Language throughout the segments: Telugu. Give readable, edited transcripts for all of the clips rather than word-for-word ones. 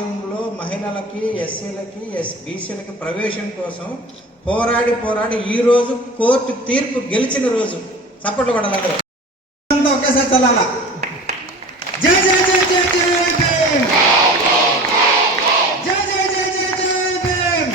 ఆలయంలో మహిళలకి, ఎస్సీలకి, బీసీలకి ప్రవేశం కోసం పోరాడి ఈరోజు కోర్టు తీర్పు గెలిచిన రోజు. చప్పట్లు కూడా అందరూ ఒకేసారి చల్లాలా. జై జై జై జై జై భీమ్, జై జై జై జై జై భీమ్,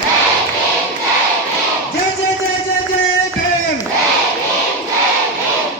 జై జై జై జై జై భీమ్,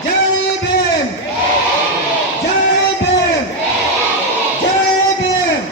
జై భీమ్, జై భీమ్, జై భీమ్,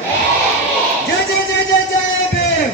జై జై జై జై జై భీమ్,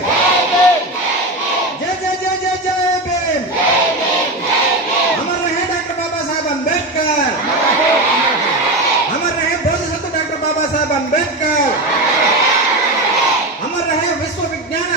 జై జై జై జై జై భీమ్. అమర్ రహే డాక్టర్ బాబా సాహెబ్ అంబేద్కర్, अमर रहे बोधिसत्व डॉक्टर बाबा साहब अंबेडकर, अमर रहे विश्व विज्ञान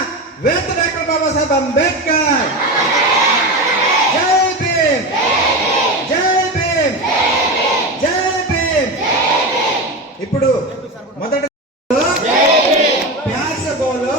वेद डॉक्टर बाबा साहब अंबेडकर. जय भीम, जय भीम, जय भीम. ఇప్పుడు మొదట प्यार से बोलो,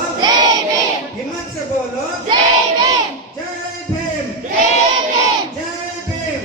हिम्मत से बोलो, जय भीम, जय भीम, जय भीम, जय भीम.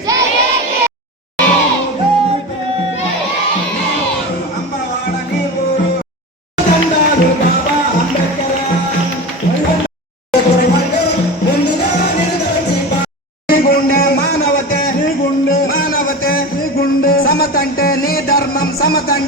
సమతంటే నీ ధర్మం సమతంటే.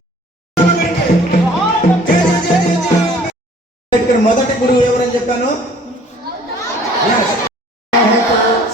మొదటి గురువు ఎవరని చెప్పాను?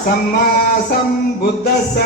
సమ్మాసం బుద్ధస్స.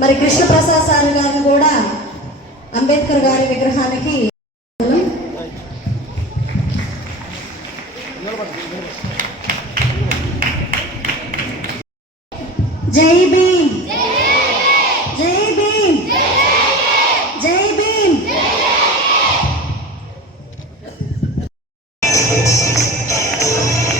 మరి కృష్ణప్రసాద్ సార్ గారిని కూడా అంబేద్కర్ గారి విగ్రహానికి జై భీమ్.